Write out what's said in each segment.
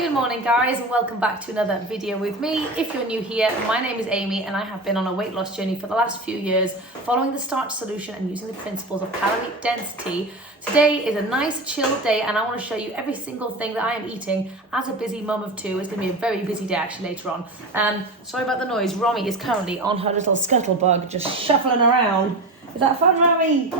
Good morning guys and welcome back to another video with me. If you're new here, my name is Amy and I have been on a weight loss journey for the last few years following the Starch Solution and using the principles of calorie density. Today is a nice chill day and I want to show you every single thing that I am eating as a busy mum of two. It's going to be a very busy day actually later on. Sorry about the noise. Romy is currently on her little scuttlebug just shuffling around. Is that fun, Romy?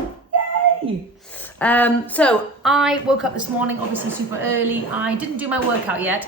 Yay! So I woke up this morning obviously super early. I didn't do my workout yet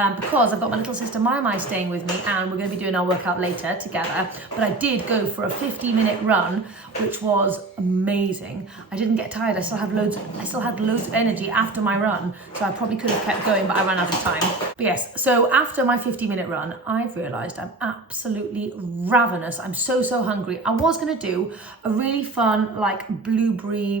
because I've got my little sister Mai staying with me and we're going to be doing our workout later together. But I did go for a 50-minute run, which was amazing. I didn't get tired. I still had loads of energy after my run, so I probably could have kept going, but I ran out of time. But yes, so after my 50-minute run, I've realised I'm absolutely ravenous. I'm so hungry. I was going to do a really fun like blueberry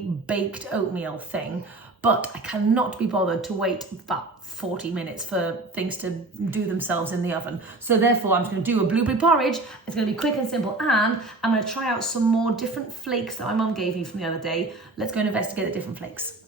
baked oatmeal thing, but I cannot be bothered to wait about 40 minutes for things to do themselves in the oven. So therefore I'm just going to do a blueberry porridge. It's going to be quick and simple, and I'm going to try out some more different flakes that my mum gave me from the other day. Let's go and investigate the different flakes.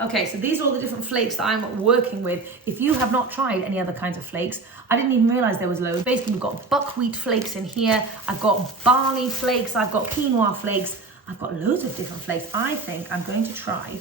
Okay, so these are all the different flakes that I'm working with. If you have not tried any other kinds of flakes, I didn't even realize there was loads. Basically, we've got buckwheat flakes in here. I've got barley flakes. I've got quinoa flakes. I've got loads of different flakes. I think I'm going to try.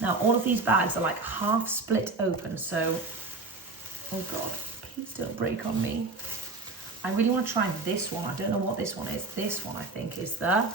Now, all of these bags are like half split open, so, oh God, please don't break on me. I really want to try this one. I don't know what this one is. This one, I think, is that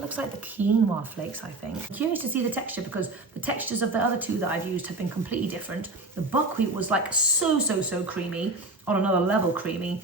looks like the quinoa flakes, I think. I'm curious to see the texture because the textures of the other two that I've used have been completely different. The buckwheat was like so creamy, on another level creamy.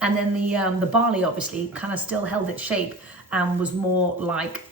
And then the barley obviously kind of still held its shape and was more like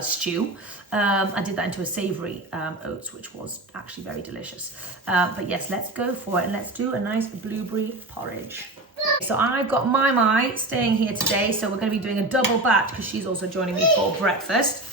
stew. I did that into a savoury oats, which was actually very delicious. But yes, let's go for it and let's do a nice blueberry porridge. So I've got Mai staying here today, so we're going to be doing a double batch because she's also joining me for breakfast.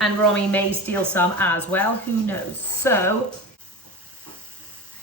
And Romy may steal some as well, who knows. So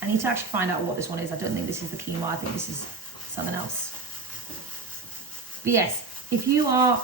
I need to actually find out what this one is. I don't think this is the quinoa, I think this is something else. But yes, if you are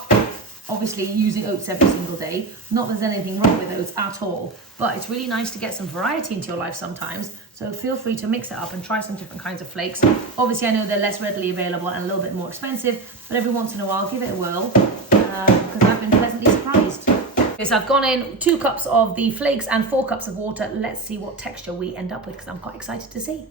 obviously using oats every single day, not that there's anything wrong with oats at all, but it's really nice to get some variety into your life sometimes, so feel free to mix it up and try some different kinds of flakes. Obviously I know they're less readily available and a little bit more expensive, but every once in a while give it a whirl because I've been pleasantly surprised. Okay, so I've gone in 2 cups of the flakes and 4 cups of water. Let's see what texture we end up with because I'm quite excited to see.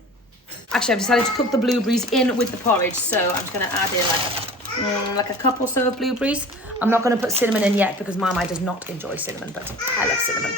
Actually, I've decided to cook the blueberries in with the porridge, so I'm just going to add in like a cup or so of blueberries. I'm not going to put cinnamon in yet because Mai does not enjoy cinnamon, but I love cinnamon.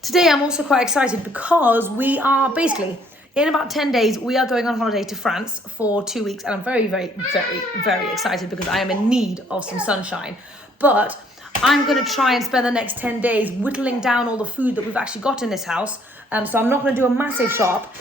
Today I'm also quite excited because we are basically, in about 10 days, we are going on holiday to France for 2 weeks, and I'm very excited because I am in need of some sunshine. But I'm going to try and spend the next 10 days whittling down all the food that we've actually got in this house. So I'm not going to do a massive shop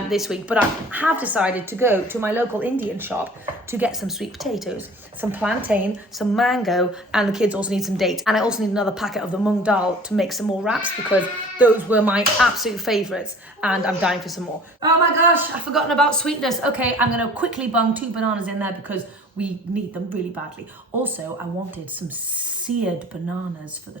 this week, but I have decided to go to my local Indian shop to get some sweet potatoes, some plantain, some mango, and the kids also need some dates. And I also need another packet of the mung dal to make some more wraps because those were my absolute favourites and I'm dying for some more. Oh my gosh, I've forgotten about sweetness. Okay, I'm going to quickly bung 2 bananas in there because we need them really badly. Also, I wanted some seared bananas for the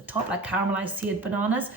top, like caramelized seared bananas.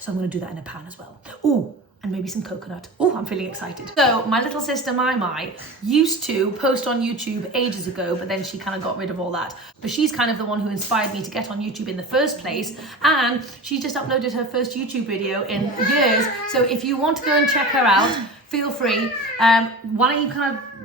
So I'm going to do that in a pan as well. Ooh, and maybe some coconut. Oh, I'm feeling excited. So my little sister Mai used to post on YouTube ages ago, but then she kind of got rid of all that. But she's kind of the one who inspired me to get on YouTube in the first place. And she just uploaded her first YouTube video in years. So if you want to go and check her out, feel free. Why don't you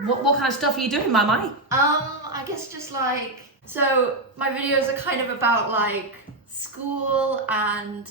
what kind of stuff are you doing, Mai? I guess just like, so my videos are kind of about like school and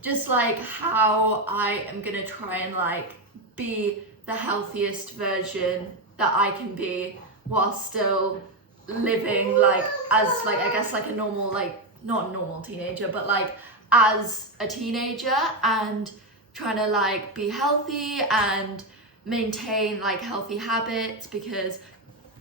just like how I am gonna try and like be the healthiest version that I can be while still living like as like I guess like a normal, like not a normal teenager, but like as a teenager, and trying to like be healthy and maintain like healthy habits because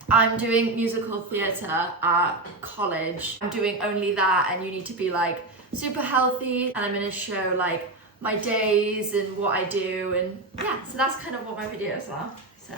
I'm doing musical theatre at college. I'm doing only that, and you need to be like super healthy, and I'm gonna show like my days and what I do, and yeah, so that's kind of what my videos are. So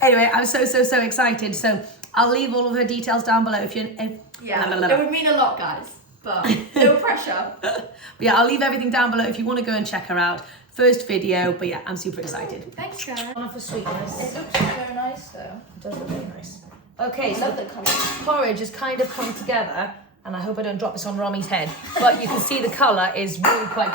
anyway, I'm so excited. So I'll leave all of her details down below if you yeah, it would mean a lot, guys. but no pressure. But yeah, I'll leave everything down below if you want to go and check her out. First video, but yeah, I'm super excited. Thanks, Sharon. One for sweetness. It looks so nice though. It does look really nice. Okay, I so love the colour. porridge is kind of come together, and I hope I don't drop this on Romi's head, but you can see the colour is really quite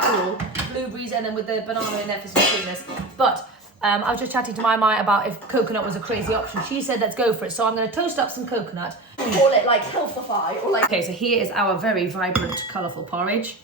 cool. Blueberries and then with the banana in there for some sweetness. But I was just chatting to my Mai about if coconut was a crazy option. She said let's go for it, so I'm going to toast up some coconut. Call it like healthify or like... Okay, so here is our very vibrant, colourful porridge.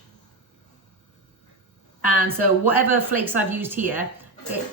And so whatever flakes I've used here,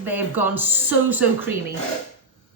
they've gone so creamy.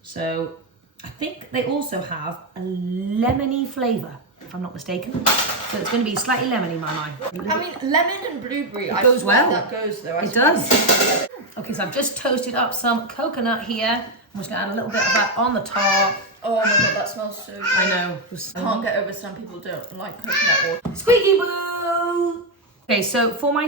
So I think they also have a lemony flavour, if I'm not mistaken. So it's going to be slightly lemony, my Mai. I mean, lemon and blueberry. It goes well. That goes though. It does. Okay, so I've just toasted up some coconut here. I'm just going to add a little bit of that on the top. Oh my god, that smells so good. I know. Can't get over some people don't like coconut water. Squeaky boo! Okay, so for my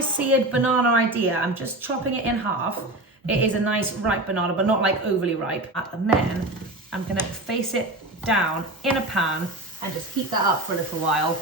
seared banana idea, I'm just chopping it in half. It is a nice ripe banana, but not like overly ripe. And then I'm gonna face it down in a pan and just heat that up for a little while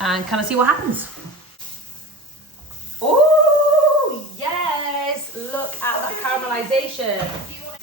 and kind of see what happens. Oh, yes! Look at that caramelization.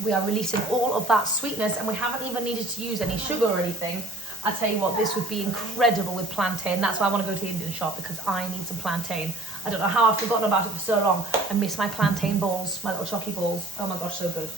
We are releasing all of that sweetness and we haven't even needed to use any sugar or anything. I tell you what, this would be incredible with plantain. That's why I want to go to the Indian shop, because I need some plantain. I don't know how I've forgotten about it for so long. I miss my plantain balls, my little chalky balls. Oh my gosh, so good.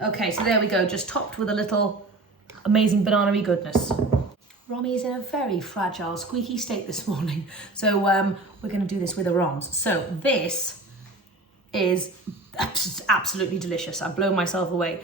Okay, so there we go, just topped with a little amazing banana-y goodness. Romy is in a very fragile, squeaky state this morning. So we're going to do this with the Roms. So this is absolutely delicious. I've blown myself away.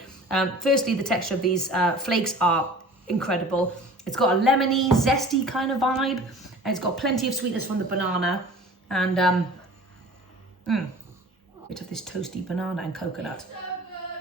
Firstly, the texture of these flakes are incredible. It's got a lemony, zesty kind of vibe, and it's got plenty of sweetness from the banana, and bit of this toasty banana and coconut.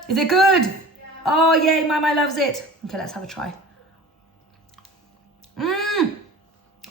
Is it good? Yeah. Oh yay, my loves it. Okay, let's have a try.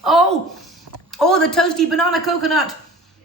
Oh, the toasty banana coconut.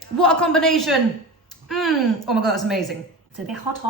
What a combination. Oh my god, that's amazing. It's a bit hot.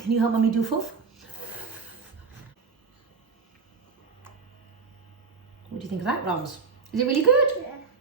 Can you help mommy do foof? What do you think of that, Roms? Is it really good?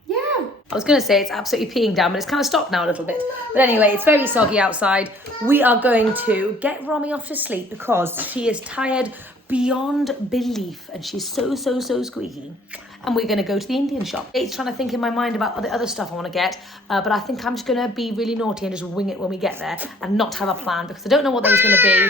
Yeah. I was going to say it's absolutely peeing down, but it's kind of stopped now a little bit. But anyway, it's very soggy outside. We are going to get Romy off to sleep because she is tired beyond belief and she's so squeaky. And we're going to go to the Indian shop. It's trying to think in my mind about the other stuff I want to get, but I think I'm just going to be really naughty and just wing it when we get there and not have a plan because I don't know what that is going to be.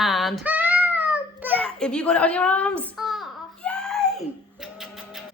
And yeah, have you got it on your arms? Yay!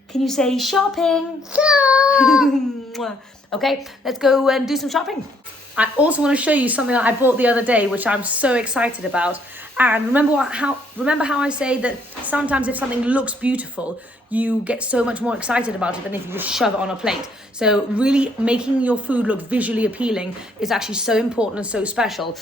Can you say shopping? Okay, let's go and do some shopping. I also want to show you something that I bought the other day, which I'm so excited about. And remember how I say that sometimes if something looks beautiful, you get so much more excited about it than if you just shove it on a plate. So really making your food look visually appealing is actually so important and so special.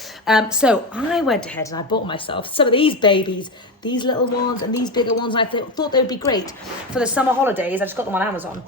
So I went ahead and I bought myself some of these babies, these little ones and these bigger ones. And I thought they would be great for the summer holidays. I just got them on Amazon.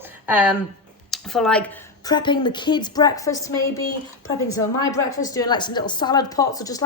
For like prepping the kids' breakfast, maybe prepping some of my breakfast, doing like some little salad pots or just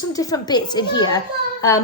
some different bits in here.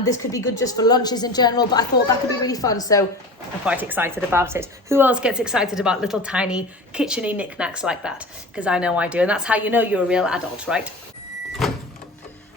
This could be good just for lunches in general, but I thought that could be really fun, so I'm quite excited about it. Who else gets excited about little tiny kitchen-y knickknacks like that? Because I know I do, and that's how you know you're a real adult, right?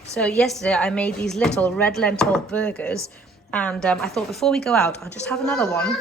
So yesterday I made these little red lentil burgers, and I thought before we go out I'll just have another one.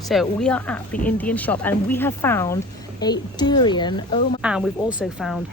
So we are at the Indian shop and we have found a durian, and we've also found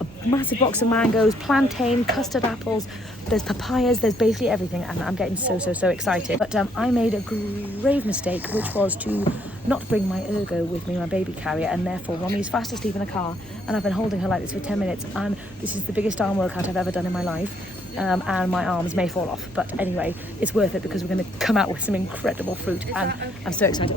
a massive box of mangoes, plantain, custard apples, there's papayas, there's basically everything, and I'm getting so excited. But I made a grave mistake, which was to not bring my ergo with me, my baby carrier, and therefore Romy's fast asleep in the car and I've been holding her like this for 10 minutes and this is the biggest arm workout I've ever done in my life. And my arms may fall off, but anyway, it's worth it because we're going to come out with some incredible fruit, and I'm so excited.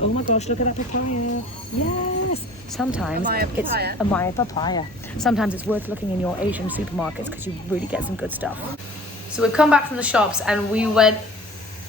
Oh my gosh, look at that papaya. Yes, sometimes it's a Maya papaya. Sometimes it's worth looking in your Asian supermarkets because you really get some good stuff. So we've come back from the shops and we went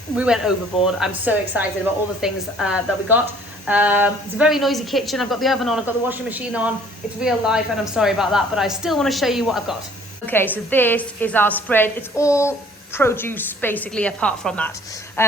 overboard. I'm so excited about all the things that we got. It's a very noisy kitchen. I've got the oven on, I've got the washing machine on. It's real life and I'm sorry about that, but I still want to show you what I've got. Okay, so this is our spread. It's all produce basically apart from that.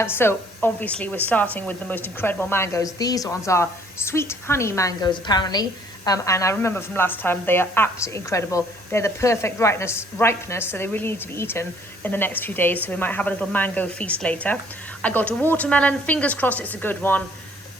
So obviously we're starting with the most incredible mangoes. These ones are sweet honey mangoes apparently. And I remember from last time, they are absolutely incredible. They're the perfect ripeness, so they really need to be eaten in the next few days. So we might have a little mango feast later. I got a watermelon, fingers crossed it's a good one,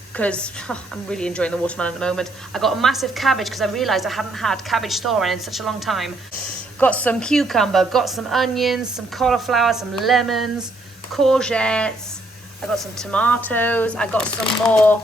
because I'm really enjoying the watermelon at the moment. I got a massive cabbage because I realised I hadn't had cabbage store in such a long time. Got some cucumber, got some onions, some cauliflower, some lemons, courgettes. I got some tomatoes. I got some more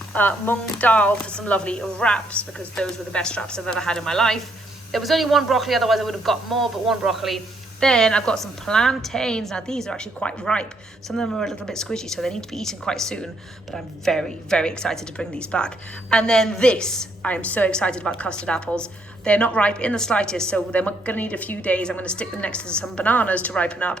mung dal for some lovely wraps, because those were the best wraps I've ever had in my life. There was only one broccoli, otherwise I would have got more, but one broccoli. Then I've got some plantains. Now these are actually quite ripe. Some of them are a little bit squishy, so they need to be eaten quite soon, but I'm very, very excited to bring these back. And then this, I am so excited about custard apples. They're not ripe in the slightest, so they're going to need a few days. I'm going to stick them next to some bananas to ripen up.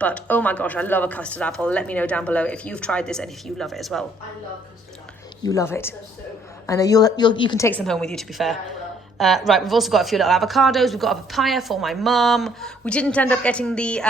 But oh my gosh, I love a custard apple. Let me know down below if you've tried this and if you love it as well. I love custard apples. You love it. They're so good. I know you can take some home with you, to be fair. Yeah, Right, we've also got a few little avocados. We've got a papaya for my mum. We didn't end up getting the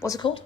what's it called?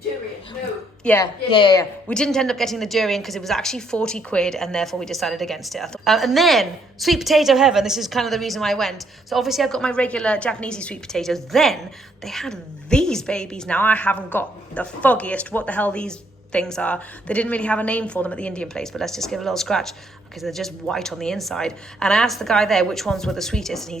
Durian, no. Yeah. We didn't end up getting the durian because it was actually 40 quid, and therefore we decided against it. And then sweet potato heaven. This is kind of the reason why I went. So obviously I've got my regular Japanese sweet potatoes. Then they had these babies. Now I haven't got the foggiest what the hell these things are. They didn't really have a name for them at the Indian place, but let's just give a little scratch because they're just white on the inside. And I asked the guy there which ones were the sweetest, and he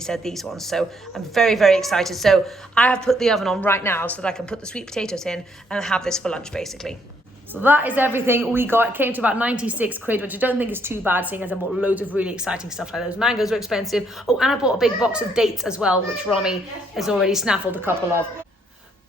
said these ones. So I'm very, very excited. So I have put the oven on right now so that I can put the sweet potatoes in and have this for lunch basically. So that is everything we got. It came to about 96 quid, which I don't think is too bad, seeing as I bought loads of really exciting stuff like those. Mangoes were expensive. Oh, and I bought a big box of dates as well, which Romy has already snaffled a couple of.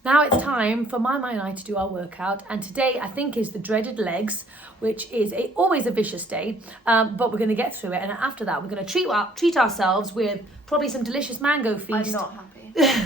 Now it's time for Mama and I to do our workout, and today I think is the dreaded legs, which is always a vicious day, but we're going to get through it, and after that we're going to treat ourselves with probably some delicious mango feast. I'm not happy.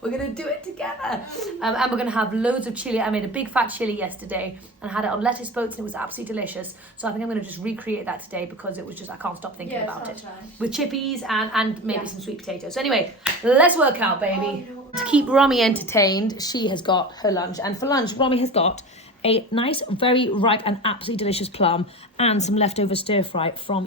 We're going to do it together, and we're going to have loads of chili. I made a big fat chili yesterday and had it on lettuce boats, and it was absolutely delicious. So I think I'm going to just recreate that today because it was just, I can't stop thinking about it. Nice. With chippies and maybe some sweet potatoes. So anyway, let's work out, baby. Oh, no. To keep Romy entertained, she has got her lunch. And for lunch, Romy has got a nice, very ripe and absolutely delicious plum and some leftover stir fry from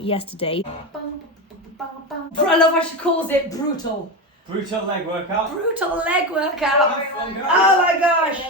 yesterday. I love how she calls it brutal. Brutal leg workout. Brutal leg workout. Oh my gosh.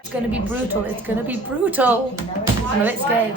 It's going to be brutal. It's going to be brutal. I'm a bit scared.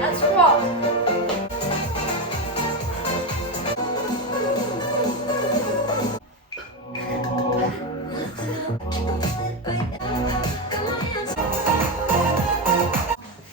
That's what?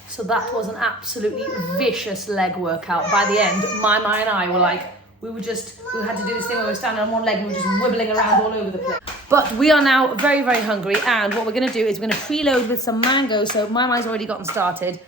So that was an absolutely vicious leg workout. By the end, Mama and I were like, we had to do this thing where we were standing on one leg and we were just wibbling around all over the place. But we are now very, very hungry, and what we're going to do is we're going to preload with some mango. So Mama's already gotten started.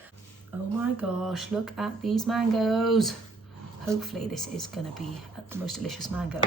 Oh my gosh, look at these mangoes. Hopefully this is going to be the most delicious mango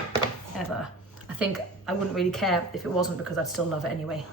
ever. I think I wouldn't really care if it wasn't, because I'd still love it anyway.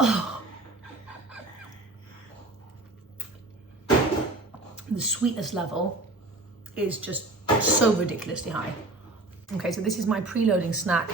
Oh. The sweetness level is just so ridiculously high. Okay, so this is my preloading snack.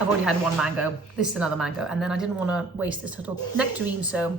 I've already had one mango. This is another mango. And then I didn't want to waste this little nectarine, so...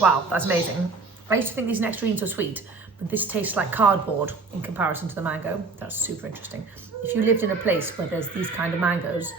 Wow, that's amazing. I used to think these nectarines were sweet, but this tastes like cardboard in comparison to the mango. That's super interesting. If you lived in a place where there's these kind of mangoes,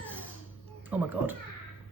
oh my God.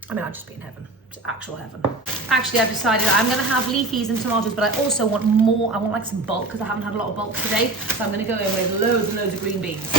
I mean, I'd just be in heaven. It's actual heaven. Actually, I've decided I'm going to have leafies and tomatoes, but I also want more. I want like some bulk because I haven't had a lot of bulk today. So I'm going to go in with loads and loads of green beans.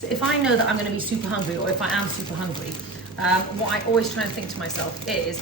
So if I know that I'm going to be super hungry, or if I am super hungry, what I always try and think to myself is,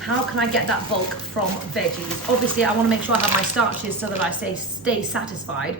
how can I get that bulk from veggies? Obviously, I want to make sure I have my starches so that I stay satisfied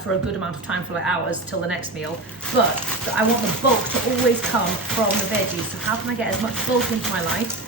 for a good amount of time, for like hours till the next meal. But I want the bulk to always come from the veggies. So how can I get as much bulk into my life,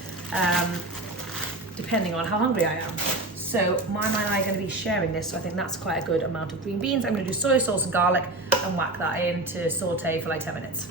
depending on how hungry I am? So Mama and I are going to be sharing this, so I think that's quite a good amount of green beans. I'm going to do soy sauce and garlic and whack that in to saute for like 10 minutes.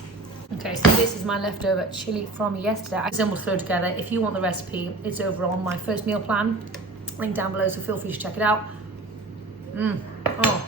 Okay, so this is my leftover chili from yesterday. I assembled throw together. If you want the recipe, it's over on my first meal plan. Link down below, so feel free to check it out. Oh,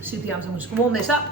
super yum. So I'm just gonna warm this up.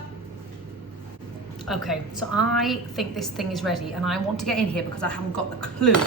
Okay, so I think this thing is ready and I want to get in here because I haven't got a clue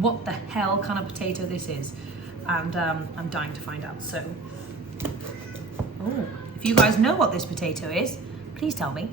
what the hell kind of potato this is. And I'm dying to find out. So, oh, if you guys know what this potato is, please tell me.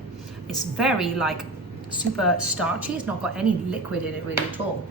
It's very like super starchy. It's not got any liquid in it really at all.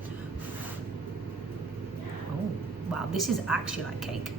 Oh, wow, this is actually like cake.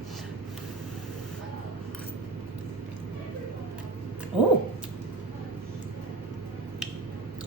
Oh.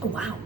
Oh, wow.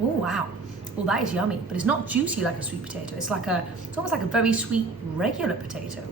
Oh, wow. Well, that is yummy, but it's not juicy like a sweet potato. It's almost like a very sweet regular potato.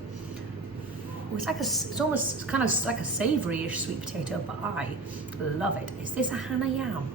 It's almost kind of like a savory-ish sweet potato, but I love it. Is this a hana yam?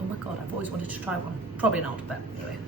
Oh my God, I've always wanted to try one. Probably not, but anyway.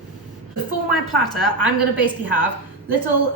For my platter, I'm gonna basically have little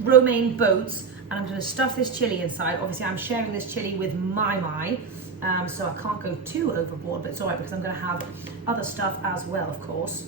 romaine boats, and I'm gonna stuff this chili inside. Obviously, I'm sharing this chili with my. So I can't go too overboard, but it's all right because I'm gonna have other stuff as well, of course.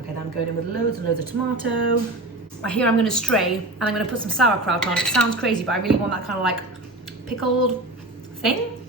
Okay, then I'm going in with loads and loads of tomato. Right here I'm gonna stray, and I'm gonna put some sauerkraut on. It sounds crazy, but I really want that kind of like pickled thing.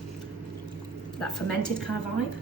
That fermented kind of vibe.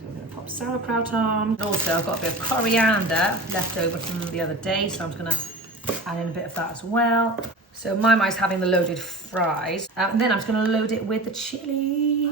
So I'm gonna pop sauerkraut on. And also I've got a bit of coriander left over from the other day, so I'm just gonna add in a bit of that as well. So my having the loaded fries. And then I'm just gonna load it with the chili.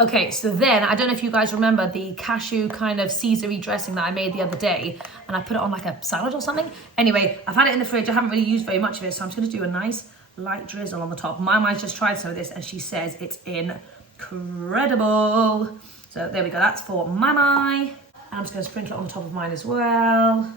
Okay, so then, I don't know if you guys remember the cashew kind of Caesar-y dressing that I made the other day, and I put it on like a salad or something. Anyway, I've had it in the fridge. I haven't really used very much of it, so I'm just gonna do a nice light drizzle on the top. Mai's just tried some of this and she says it's incredible. So there we go, that's for Mai. And I'm just gonna sprinkle it on the top of mine as well.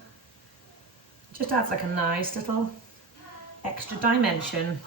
Just adds like a nice little extra dimension.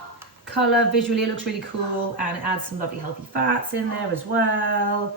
Colour, visually it looks really cool, and it adds some lovely healthy fats in there as well.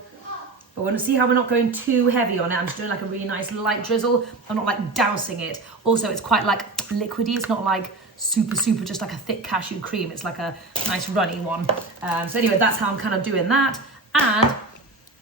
But we're gonna see how we're not going too heavy on it. I'm just doing like a really nice light drizzle. I'm not like dousing it. Also, it's quite like liquidy. It's not like super just like a thick cashew cream. It's like a nice runny one. So anyway, that's how I'm kind of doing that. And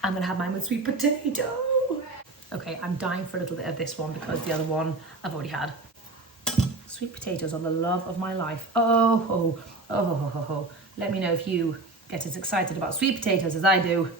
I'm gonna have mine with sweet potato. Okay, I'm dying for a little bit of this one because the other one I've already had. Sweet potatoes are the love of my life. Oh. Let me know if you get as excited about sweet potatoes as I do.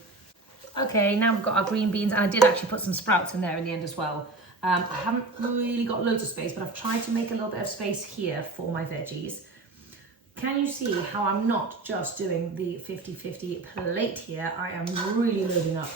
Okay, now we've got our green beans, and I did actually put some sprouts in there in the end as well. I haven't really got loads of space, but I've tried to make a little bit of space here for my veggies. Can you see how I'm not just doing the 50-50 plate here? I am really loading up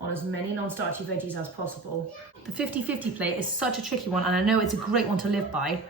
on as many non-starchy veggies as possible. The 50-50 plate is such a tricky one, and I know it's a great one to live by,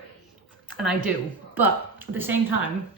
and I do, but at the same time,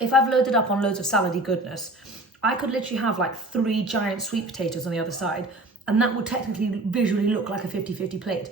if I've loaded up on loads of salady goodness, I could literally have like 3 giant sweet potatoes on the other side, and that would technically visually look like a 50-50 plate.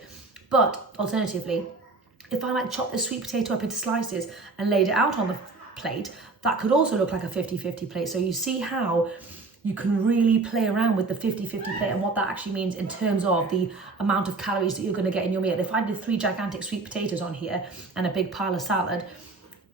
But alternatively, if I like chop this sweet potato up into slices and laid it out on the plate, that could also look like a 50-50 plate. So you see how you can really play around with the 50-50 plate and what that actually means in terms of the amount of calories that you're going to get in your meal. If I did 3 gigantic sweet potatoes on here and a big pile of salad,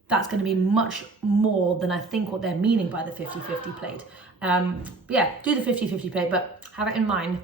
that's going to be much more than I think what they're meaning by the 50-50 plate. But yeah, do the 50-50 plate, but have it in mind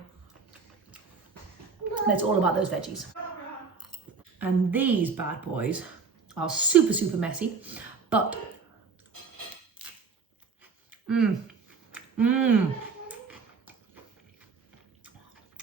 that it's all about those veggies. And these bad boys are super messy, but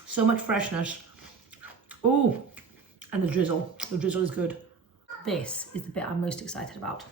so much freshness. Ooh, and the drizzle is good. This is the bit I'm most excited about.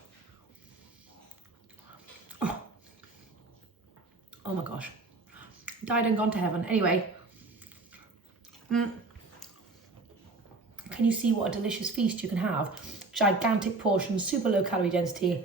Oh my gosh, died and gone to heaven. Anyway, can you see what a delicious feast you can have? Gigantic portions, super low calorie density,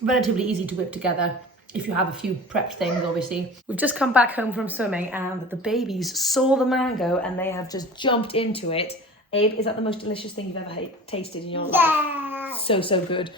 relatively easy to whip together if you have a few prepped things, obviously. We've just come back home from swimming and the babies saw the mango and they have just jumped into it. Abe, is that the most delicious thing you've ever tasted in your life? Yeah. So good.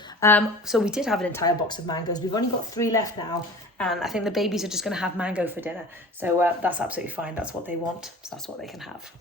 So we did have an entire box of mangoes. We've only got 3 left now, and I think the babies are just going to have mango for dinner. So that's absolutely fine. That's what they want. So that's what they can have.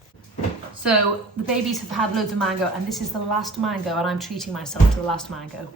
So the babies have had loads of mango, and this is the last mango, and I'm treating myself to the last mango.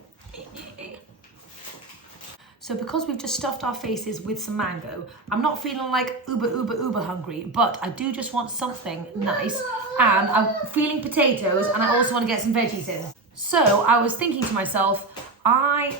So because we've just stuffed our faces with some mango, I'm not feeling like uber hungry, but I do just want something nice, and I'm feeling potatoes, and I also want to get some veggies in. So I was thinking to myself, I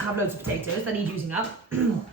have loads of potatoes that need using up. And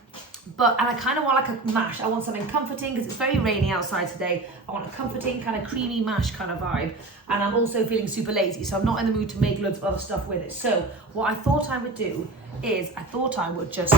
I kind of want like a mash. I want something comforting because it's very rainy outside today. I want a comforting kind of creamy mash kind of vibe. And I'm also feeling super lazy, so I'm not in the mood to make loads of other stuff with it. So what I thought I would do is I thought I would just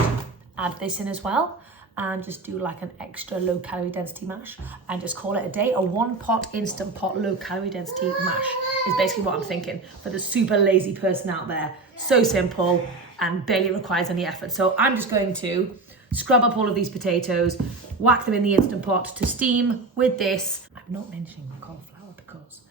add this in as well and just do like an extra low calorie density mash and just call it a day. A one pot, instant pot, low calorie density mash is basically what I'm thinking for the super lazy person out there. So simple and barely requires any effort. So I'm just going to scrub up all of these potatoes, whack them in the Instant Pot to steam with this. I'm not mentioning the cauliflower because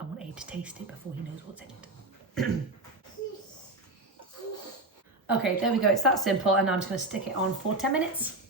I want Abe to taste it before he knows what's in it. Okay, there we go. It's that simple. And now I'm just going to stick it on for 10 minutes.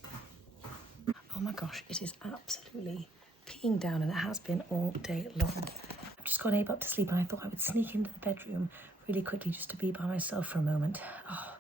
Oh my gosh, it is absolutely peeing down and it has been all day long. I've just got Abe up to sleep and I thought I would sneak into the bedroom really quickly just to be by myself for a moment. Oh.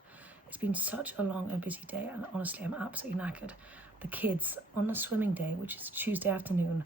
It's been such a long and busy day and honestly I'm absolutely knackered. The kids on the swimming day, which is Tuesday afternoon,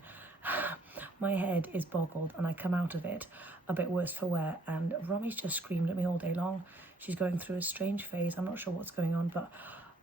my head is boggled and I come out of it a bit worse for wear and Romy's just screamed at me all day long. She's going through a strange phase. I'm not sure what's going on, but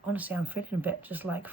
honestly I'm feeling a bit just like,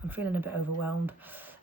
I'm feeling a bit overwhelmed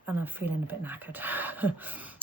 and I'm feeling a bit knackered.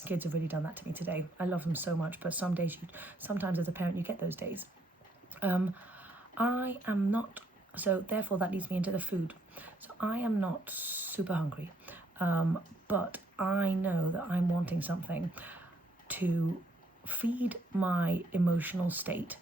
Kids have really done that to me today. I love them so much, but some days, sometimes as a parent you get those days. I am not. So therefore that leads me into the food. So I am not super hungry, but I know that I'm wanting something to feed my emotional state.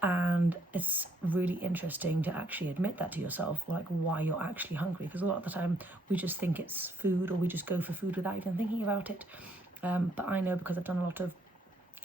And it's really interesting to actually admit that to yourself, like why you're actually hungry. Because a lot of the time we just think it's food or we just go for food without even thinking about it. But I know because I've done a lot of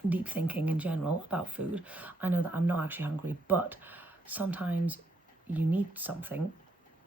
deep thinking in general about food, I know that I'm not actually hungry, but sometimes you need something.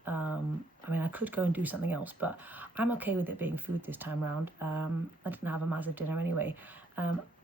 I mean, I could go and do something else, but I'm okay with it being food this time around. I didn't have a massive dinner anyway.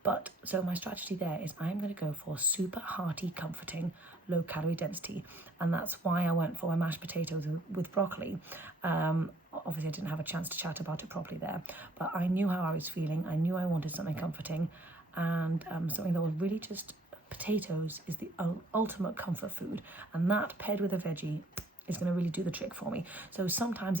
But so my strategy there is I'm going to go for super hearty, comforting, low calorie density. And that's why I went for my mashed potatoes with broccoli. Obviously, I didn't have a chance to chat about it properly there, but I knew how I was feeling. I knew I wanted something comforting and something that was really just potatoes is the ultimate comfort food, and that paired with a veggie is going to really do the trick for me. So sometimes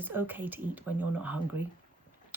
it's okay to eat when you're not hungry.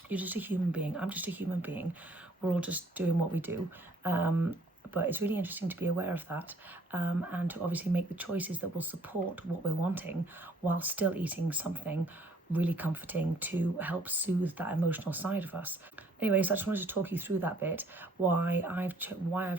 You're just a human being. I'm just a human being. We're all just doing what we do. But it's really interesting to be aware of that and to obviously make the choices that will support what we're wanting while still eating something really comforting to help soothe that emotional side of us. Anyway, so I just wanted to talk you through that bit, why I've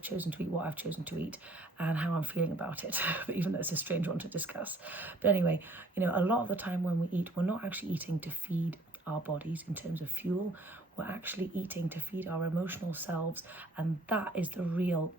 chosen to eat what I've chosen to eat and how I'm feeling about it, even though it's a strange one to discuss. But anyway, you know, a lot of the time when we eat, we're not actually eating to feed our bodies in terms of fuel. We're actually eating to feed our emotional selves, and that is the real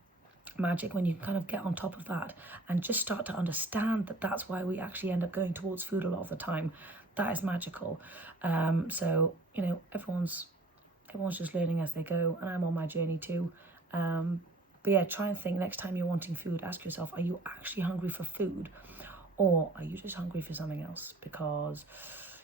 magic when you kind of get on top of that and just start to understand that that's why we actually end up going towards food a lot of the time. That is magical. So, you know, everyone's just learning as they go, and I'm on my journey too. But yeah, try and think next time you're wanting food, ask yourself, are you actually hungry for food, or are you just hungry for something else because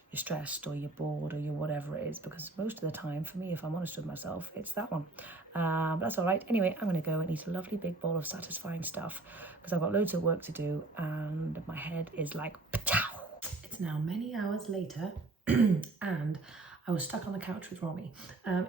you're stressed or you're bored or you're whatever it is? Because most of the time, for me, if I'm honest with myself, it's that one. But that's all right. Anyway, I'm going to go and eat a lovely big bowl of satisfying stuff because I've got loads of work to do and my head is like, pa-chow. It's now many hours later and I was stuck on the couch with Romy.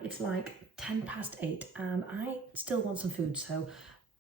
It's like 8:10 and I still want some food, so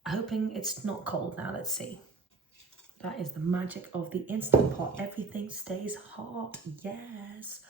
hoping it's not cold now. Let's see. That is the magic of the Instant Pot. Everything stays hot. Yes.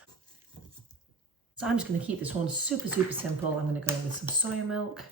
So I'm just going to keep this one super, super simple. I'm going to go in with some soya milk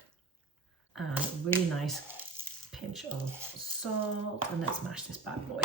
and a really nice pinch of salt. And let's mash this bad boy.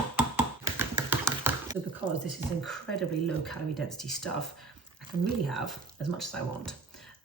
So because this is incredibly low calorie density stuff, I can really have as much as I want.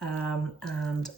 And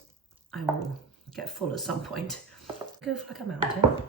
I will get full at some point. Go for like a mountain.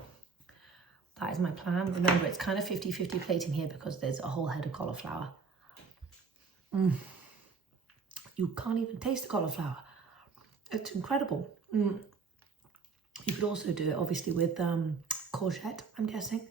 That is my plan. Remember, it's kind of 50-50 plating here because there's a whole head of cauliflower. You can't even taste the cauliflower. It's incredible. You could also do it, obviously, with courgette, I'm guessing.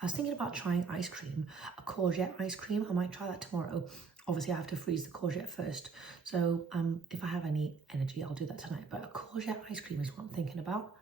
I was thinking about trying ice cream, a courgette ice cream. I might try that tomorrow. Obviously, I have to freeze the courgette first. So if I have any energy, I'll do that tonight. But a courgette ice cream is what I'm thinking about.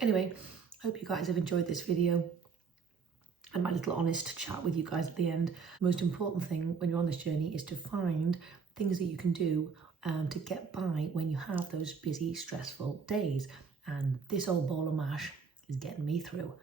Anyway, I hope you guys have enjoyed this video. and my little honest chat with you guys at the end. Most important thing when you're on this journey is to find things that you can do to get by when you have those busy, stressful days. And this old bowl of mash is getting me through.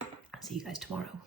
I'll see you guys tomorrow.